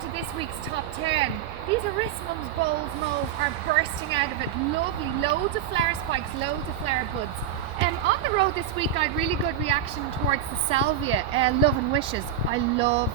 to this week's top 10. These Erismum's Bowls mauve are bursting out of it. Lovely, loads of flower spikes, loads of flower buds. On the road this week I had really good reaction towards the Salvia, Love and Wishes. I love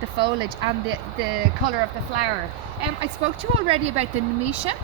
the foliage and the colour of the flower. I spoke to you already about the Nemesia.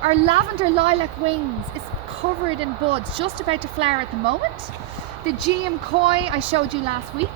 Our Lavender Lilac Wings is covered in buds, just about to flower at the moment. The GM Koi I showed you last week.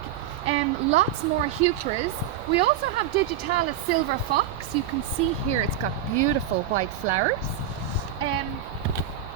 Lots more heucheras. We also have Digitalis Silver Fox. You can see here it's got beautiful white flowers.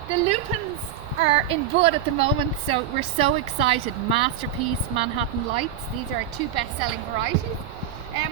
The lupins are in bud at the moment, so we're so excited. Masterpiece, Manhattan Lights, these are our two best-selling varieties.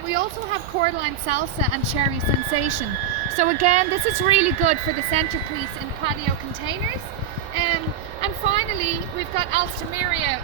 We also have Cordyline Salsa and Cherry Sensation. So again, this is really good for the centerpiece in patio containers. And finally, we've got Alstroemeria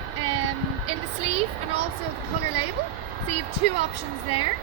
in the sleeve and also the colour label. So you have two options there.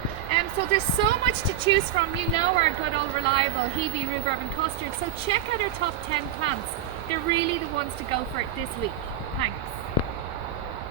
So there's so much to choose from. You know our good old reliable Hebe, Rhubarb and Custard. So check out our top 10 plants. They're really the ones to go for it this week. Thanks.